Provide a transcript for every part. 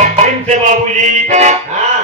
इनसे बाबूजी हाँ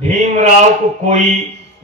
भीमराव को कोई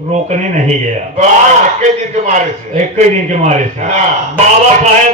रोकने नहीं गया। एक ही दिन के मारे से एक ही दिन के मारे से हाँ। बाबा साहेब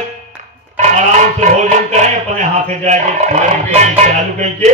आराम से भोजन करें, अपने हाथे जाके पानी पिए, चालू करके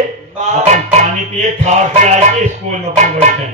अपन पानी पिए, ठार से आके स्कूल में अपन बैठे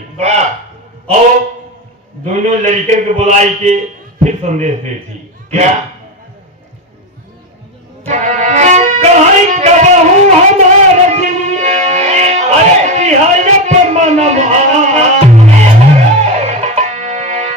और दोनों लड़के को बुलाई के फिर संदेश दी थी। क्या कहीं कबहू हमारा दिल मनवा,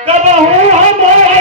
कबहू हमारा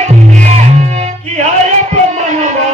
मनवा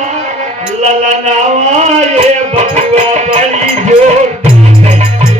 ललनावा ये बबुआ बड़ी जोर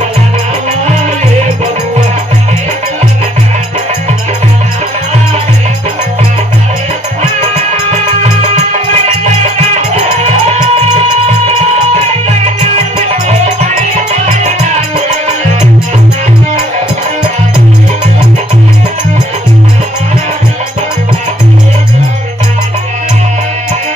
ललनावा ये बबुआ।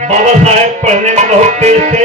बाबा साहेब पढ़ने में बहुत तेज थे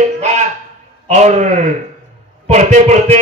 और पढ़ते पढ़ते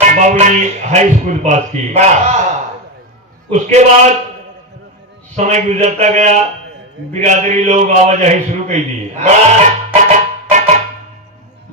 बाबूजी हाई स्कूल पास किए। उसके बाद समय गुजरता गया, बिरादरी लोग आवाजाही शुरू कर दिए,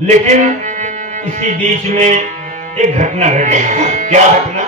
लेकिन इसी बीच में एक घटना घट गई। क्या घटना?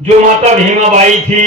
जो माता भीमाबाई थी,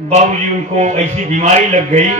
बाबूजी उनको ऐसी बीमारी लग गई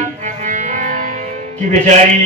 कि बेचारी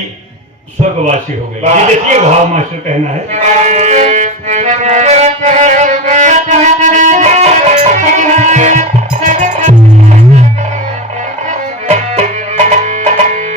स्वर्गवासी हो गई। ये देखिए भाव मास्टर कहना है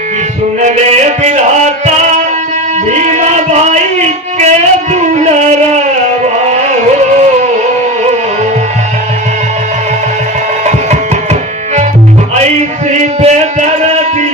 कि सुन ले विधाता भीमाबाई के दुलरवा हो, ऐसी बेदर्दी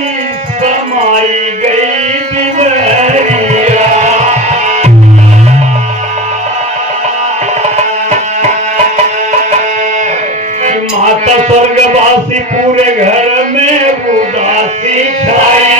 समाई गई बीमारिया। माता स्वर्गवासी पूरे घर में उदासी छाई,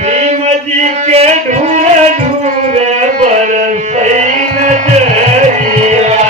भीम जी के ढूंढे ढूंढे बरसई नजरिया।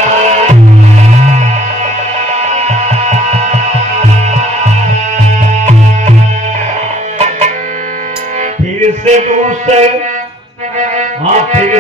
फिर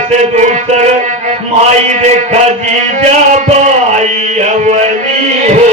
से दूसर माई देखा जीजा बाई अवली हो,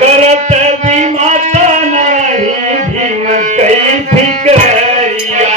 करत भी माता नहीं भीम कई फिकरिया।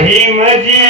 भीम जी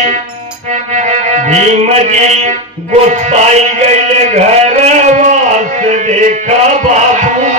गोसाई गए घर वास देखा बाबू,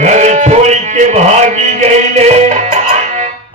घर छोड़ के भागी गईले,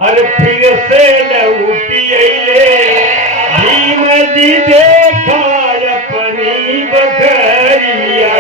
अरे फिर से लौटी अइले। भीम जी देखा अपनी बखरिया,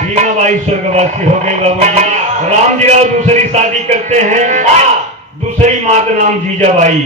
भीमाबाई स्वर्गवासी हो गई। बाबूजी राम जी राव दूसरी शादी करते हैं, दूसरी माँ का नाम जीजाबाई।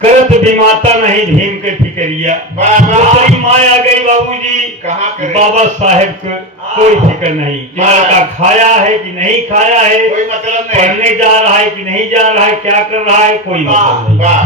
करत विमाता नहीं भीम के फिक्रिया। दूसरी माँ आ गई बाबूजी, कहाँ करे? बाबा साहेब को कोई फिक्र नहीं कि लड़का खाया है कि नहीं खाया है, कोई मतलब नहीं, पढ़ने जा रहा है कि नहीं जा रहा है, क्या कर रहा है, कोई मतलब नहीं। वाह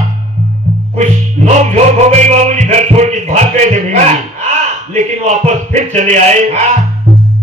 कुछ नोक झोंक हो गई बाबूजी, घर छोड़ के भाग गए थे भीम जी, लेकिन वापस फिर चले आए,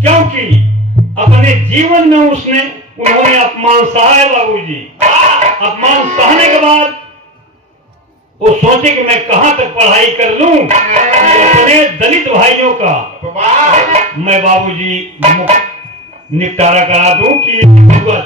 क्योंकि अपने जीवन में उन्होंने अपमान सहा है बाबूजी। अपमान सहने के बाद वो सोचे कि मैं कहां तक पढ़ाई कर लूं, अपने दलित भाइयों का मैं बाबूजी निपटारा करा दूं कि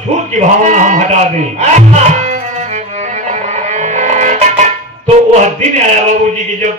छूत की भावना हम हटा दें। तो वह दिन आया बाबूजी की जब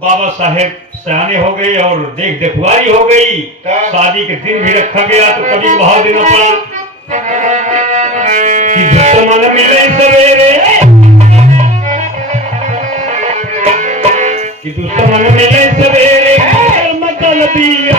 बाबा साहेब सयाने हो गए और देख देखुआरी हो गई, शादी के दिन भी रखा गया, तो कभी भाव देना पड़ा कि दुश्मन मिले सवेरे, कि दुश्मन मिले सवेरे मचल दिया।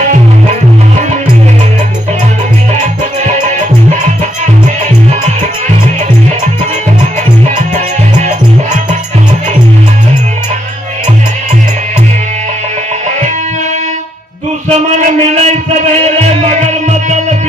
दुश्मन मिले सवेरे मगर मतलब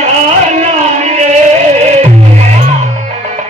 यार ना मिले,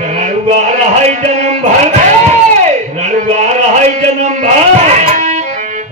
रणुआ रहाई जन्म भर, रणुआ रहाई जन्म भर,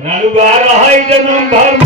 रणुआ रहाई जन्म भर,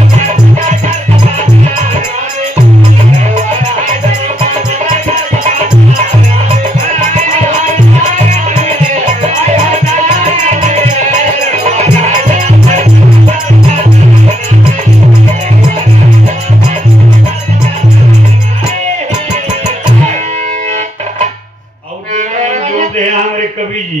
कवि जी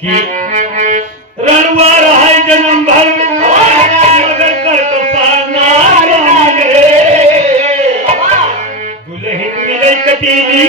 कि रणुआ रहाई जन्म भर मगर कर तो सारना मिले, दुल्हन मिले कटीली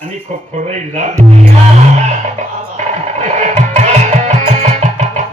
आणि खोखोरई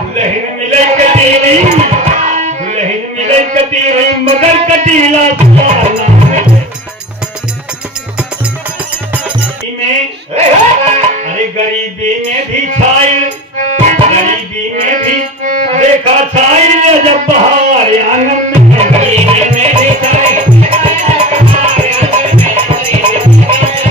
दुल्हन मिले कटीली, दुल्हन मिले कटीली मगर कटीला सारना। अरे गरीबी में भी छाई, गरीबी में भी देखा छाई जब बहार आंगन में, गरीबी में भी छाई,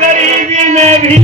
गरीबी में भी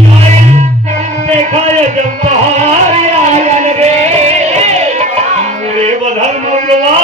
देखा जब बहार आंगन में, मूले बधल मौलवा,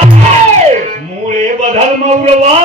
मूले बधल मौलवा,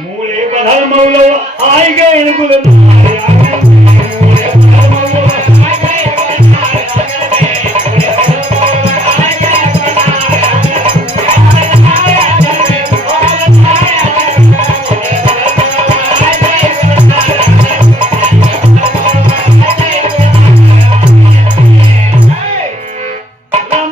मूले बधल मौलवा आई गए गुलनार आंगन में, मूले बधल मौलवा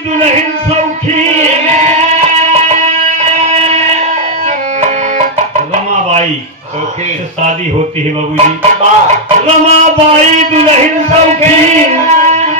दुल्हन सौखी, रमाबाई से शादी होती है बाबूजी। रमाबाई दुल्हन सौखी,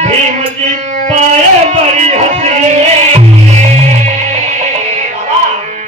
भीम जी पाए बड़ी हंसी,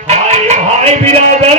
हाय भाई बिरादर,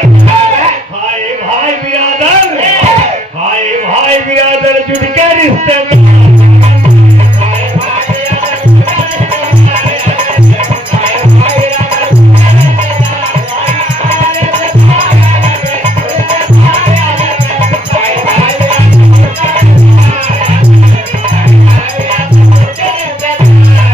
हाय भाई बिरादर, हाय भाई बिरादर जुड़ के रिश्ते में,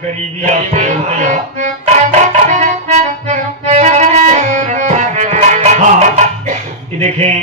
गरीबी हाँ ये देखें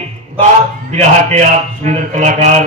बिरहा के आप सुंदर कलाकार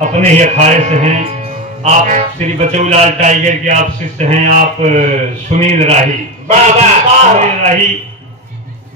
अपने ही अखाड़े से हैं। आप श्री बचौलाल टाइगर के आप शिष्य हैं, आप सुनील राही, सुनील राही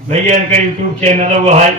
भैया इनका यूट्यूब चैनल है वो है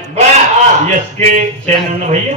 यस के चैनल ना भैया,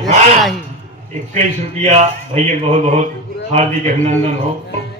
21 रुपया भैया बहुत बहुत हार्दिक अभिनंदन हो,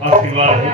आशीर्वाद है।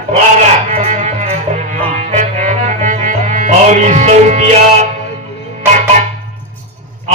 और ये 100 रुपया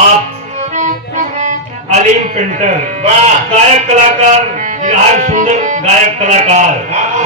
आप अलीम पेंटर, गायक कलाकार, बिहार सुंदर गायक कलाकार, आप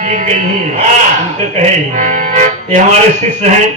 जीत गई ही उनके कहे ही, ये हमारे शिष्य हैं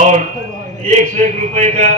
और 1 से 1 रुपए का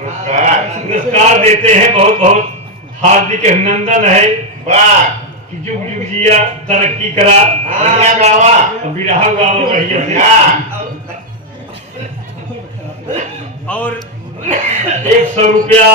पुरस्कार देते हैं। बहुत बहुत हार्दिक अभिनंदन है कि जुग जुग जिया, तरक्की करा, बिरहा गावा बढ़िया से। और 100 रुपया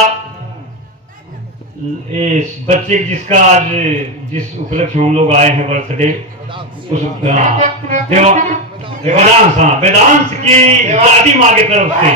इस बच्चे जिसका आज जिस उपलक्ष्य में हम लोग आए हैं बर्थडे, उस वेदांश की दादी माँ की तरफ से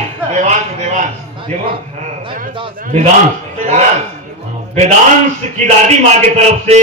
वेदांश की दादी माँ की तरफ से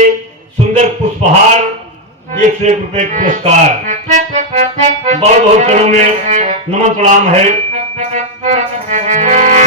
सुंदर पुष्पहार 1 से 1 रुपए पुरस्कार। बहुत बहुत करों में नमन प्रणाम है।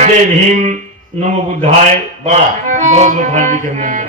जय भीम, नमो बुद्धाय, बहुत बहुत हार्दिक अभिनंदन।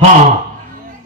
हाँ,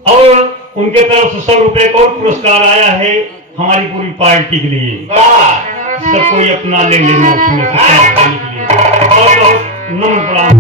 और उनके तरफ से 100 रुपए का और पुरस्कार आया है हमारी पूरी पार्टी के लिए। सब कोई अपना ले लेना उसमें से के लिए। बहुत बहुत नमन प्रणाम।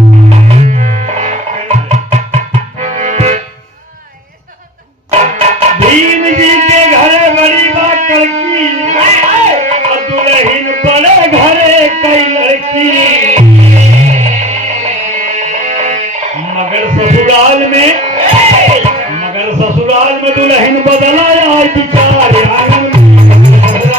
भीम जी के घरे बड़ी बात करकी, दुल्हन बड़े घरे कई लड़की, मगर ससुराल में दुल्हन बदला आज विचार।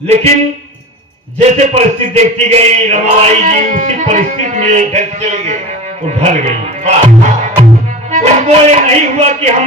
लेकिन जैसे परिस्थिति देखती गई रमाबाई जी उसी परिस्थिति में ढल गई। उनको ये नहीं हुआ कि हम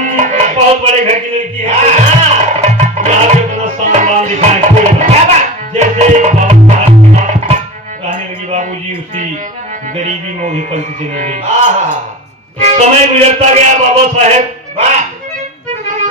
बहुत बड़े घर की लड़की है, यहाँ पे अपना सम्मान दिखाएं, जैसे रहने लगी बाबूजी उसी गरीबी में भी पलती चली गई। समय गुजरता गया। बाबा साहेब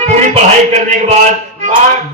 पूरी पढ़ाई करने के बाद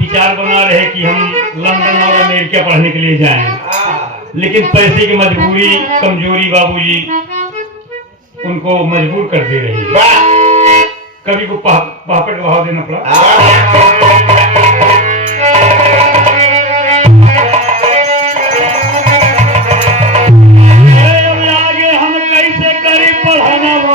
विचार बना रहे कि हम लंदन और अमेरिका पढ़ने के लिए जाएं, लेकिन पैसे की मजबूरी, कमजोरी बाबूजी उनको मजबूर कर दे रही है। कभी को पापड़ बहाव देना पड़ा।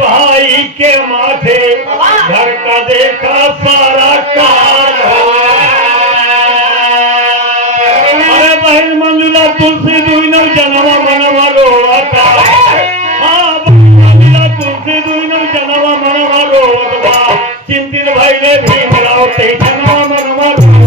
भाई के माथे घर का देखा सारा काज। अरे बहन मंजुला तुलसी दुइनो जनवा मनवा रोवता। हाँ मंजुला तुलसी दुइनो जनवा मनवा रोवता। चिंतित भइले भीमराव ते जनवा मनवा रोवता।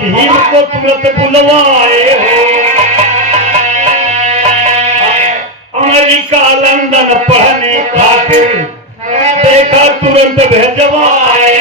भीम को तुरंत बुलवाए हो। अमेरिका लंदन पढ़ने खातिर देखा तुरंत भेजवाए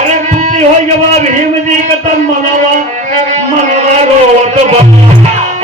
अरे पूछी हो जवाब भीम जी का तब मनवा रोवत बा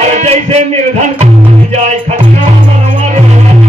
अरे जैसे निर्धन जाए खतना मनवा रोवत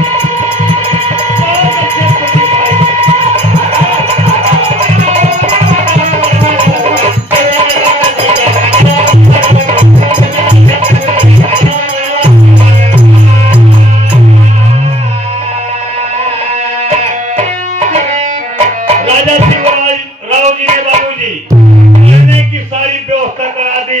राजा शिवराव जी ने बाबूजी रहने की सारी व्यवस्था करा दी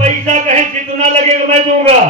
पैसा कहीं जितना लगेगा मैं दूंगा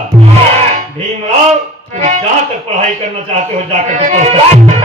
भीमराव तुम जहाँ तक पढ़ाई करना चाहते हो जाकर के पढ़ सकते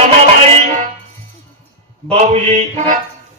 रमाबाई बाबूजी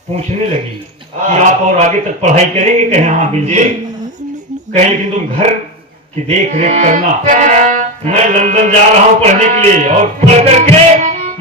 पूछने लगी कि आप और आगे तक पढ़ाई करेंगे कहें हाँ बिल्कुल कहें कि तुम घर की देख रेख करना मैं लंदन जा रहा हूँ पढ़ने के लिए और पढ़ करके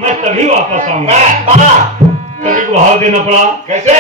मैं तभी वापस आऊंगा कभी को भाव देना पड़ा कैसे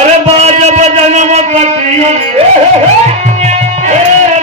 अरे बाज बजनम पटी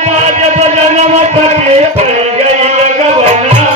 बाज बजनम पटी पड़ गई लगवना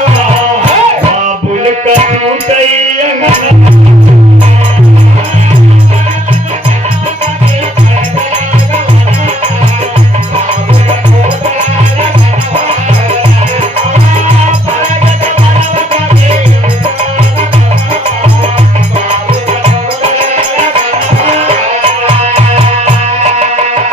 बाबुल कटुटई अंगना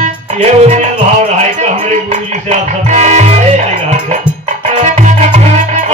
भाव रहा है कि हमारे गुरु जी से आप सब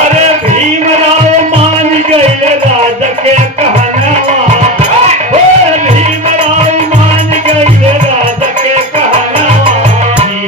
अरे भीमराव मान गए राज के कहनवा भीमराव मान गए राज के कहनवा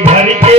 घर के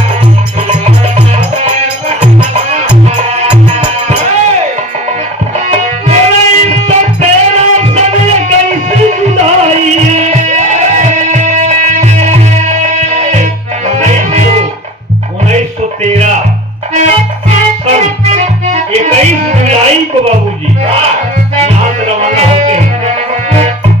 करवई को बाबूजी यहाँ से रवाना होते हैं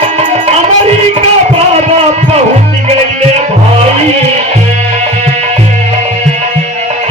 अमेरिका बाबा पहुंच गए भाई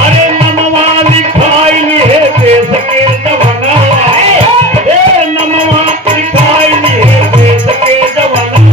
अरे नमवा लिखाई है देश के जवाना नमवा लिखाई है देश के जवाना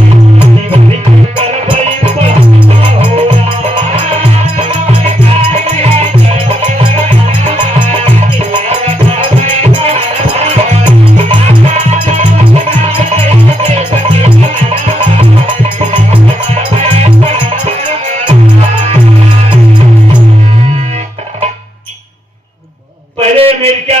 पहले अमेरिका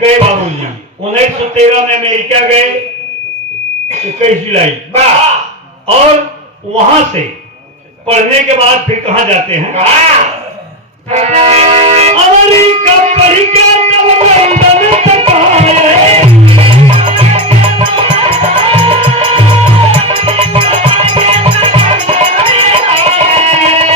गए बाबूजी 1913 में अमेरिका गए 21 जुलाई और वहां से पढ़ने के बाद फिर कहां जाते हैं अमेरिका पढ़ के तब लंदन तक आए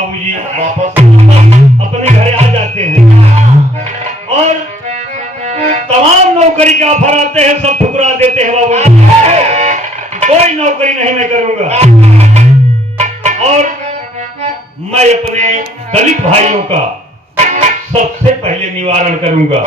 बाबूजी वापस अपने घर आ जाते हैं और तमाम नौकरी के ऑफर आते हैं, सब ठुकरा देते हैं बाबूजी। कोई नौकरी नहीं मैं करूंगा और मैं अपने दलित भाइयों का सबसे पहले निवारण करूंगा,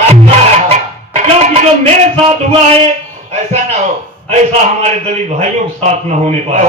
क्योंकि जो मेरे साथ हुआ है ऐसा ना हो, ऐसा हमारे दलित भाइयों के साथ न होने पाए।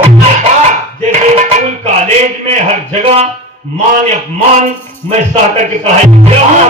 जैसे स्कूल कॉलेज में हर जगह मान अपमान मैं सह करके पढ़ाई किया हूं,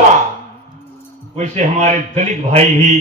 वैसे हमारे दलित भाई भी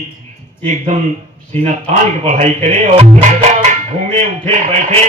एकदम सीना तान के पढ़ाई करे और घूमे उठे बैठे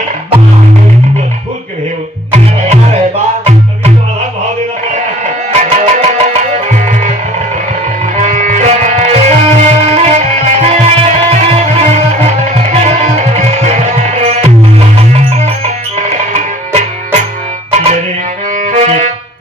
फूल के रहे, कभी तो आधा भाव देना पड़ा।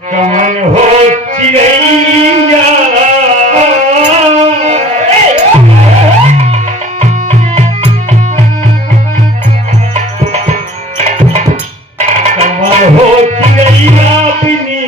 कमन हो चिड़ैया कमन हो चिड़ैया बिनी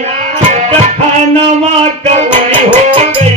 दखनवा कमरी हो गई।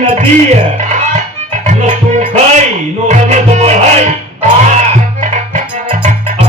नदी है न सूखाई नो रमत बढ़ाई,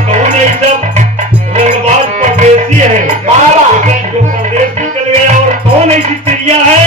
कौन ये सब रंगबाज परदेसी है जो परदेश निकल गया, और कौन ऐसी चिड़िया है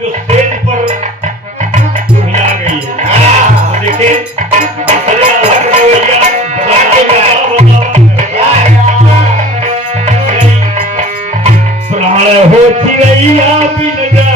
जो सेज पर दुनिया गई है। तो देखिए प्राण हो चिड़ैया बिन जा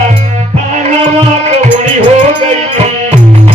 खानवा कौड़ी हो गई।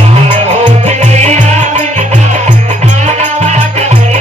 प्राण हो चिड़ैया बिन जा खानवा कौड़ी हो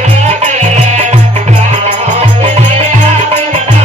गई। प्राण हो चिड़ैया बिन जा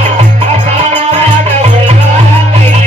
खानवा कौड़ी हो गई।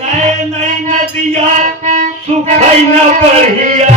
नए नई नदिया सुखई न बढ़िया,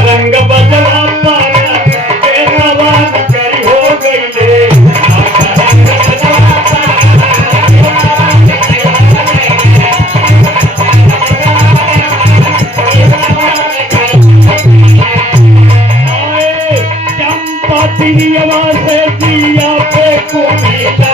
रंग बदला पाया बेनवान करी हो गई ले। रंग बदला चंपा तिरियवा से दिया पे कुमिता,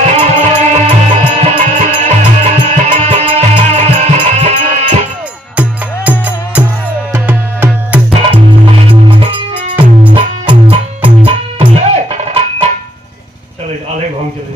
आधे भाग चले।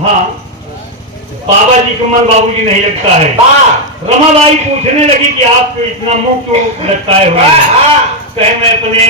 हाँ, बाबा जी को मन बाबू जी नहीं लगता है। रमाबाई पूछने लगी कि आपको इतना मुंह क्यों लटकाए हुए हैं? कहे मैं अपने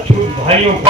अछूत भाइयों को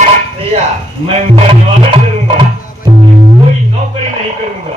मैं उनका निवारण करूंगा, कोई नौकरी नहीं करूंगा।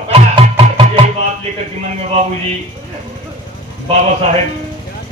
यही बात लेकर के मन में बाबूजी बाबा साहेब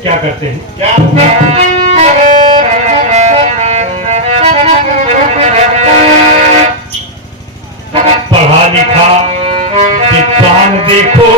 क्या करते हैं? क्या पढ़ा लिखा विद्वान देखो,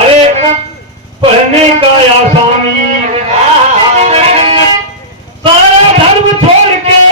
अरे पढ़ने का आसानी, सारा धर्म छोड़ के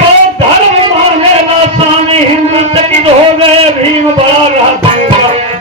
तो धर्म माने आसानी, हिंदू चकित हो गए, भीम बड़ा रहा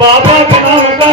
बाबा के नाम का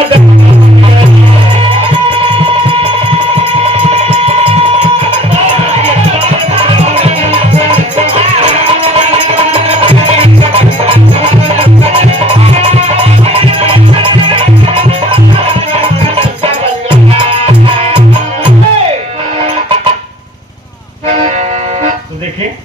देखें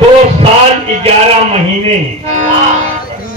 2 साल 11 महीने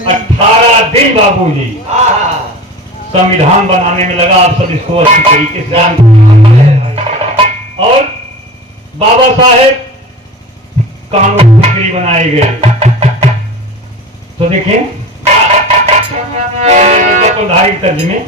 18 दिन बाबूजी संविधान बनाने में लगा। आप सब इसको अच्छी तरीके से जानते हैं। और बाबा साहेब कानून मंत्री बनाए गए। तो देखें धारी तर्जमे,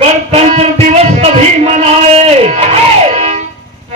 गणतंत्र दिवस सभी मनाए,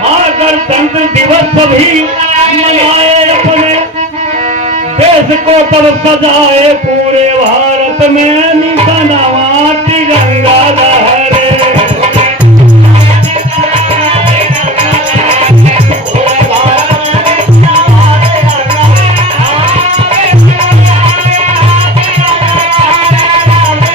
हाँ गणतंत्र दिवस सभी मनाए, अपने देश को तब सजाए, पूरे भारत में निशाना तिरंगा लहरे।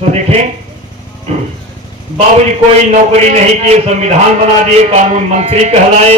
तो देखें बाबूजी कोई नौकरी नहीं किए, संविधान बना दिए, कानून मंत्री कहलाए,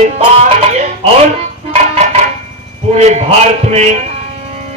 और पूरे भारत में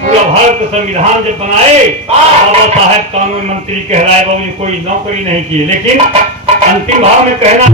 पूरा भारत का संविधान जब बनाए बाबा साहेब कानून मंत्री कहलाए। बाबूजी कोई नौकरी नहीं की, लेकिन अंतिम भाव में कहना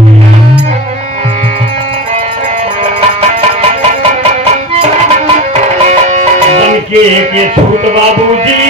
बन के एक छूट बाबूजी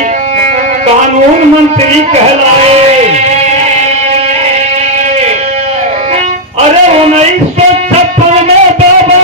कानून मंत्री कहलाए। अरे 1956 में बाबा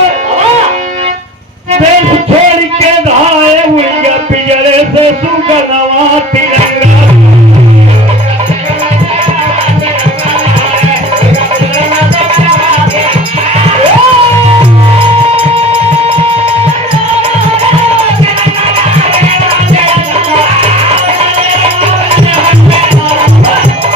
देश छोड़ के धाए, उनके पिजरे से सुगनवा तिरंगा।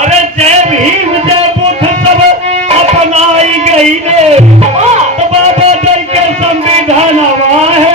अरे जय भीम जय बुद्ध सब अपनाई गई ने, तो बाबा दल के संविधान है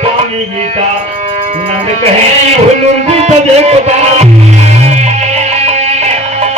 स्वामी गीता नंद कहे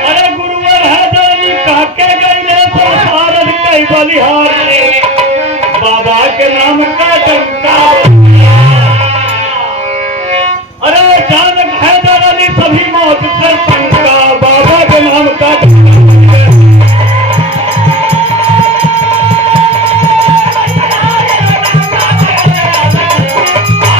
अरे गुरुवर है देवी कह के गई ने, तो सारद कई बलिहार बाबा के नाम का डंका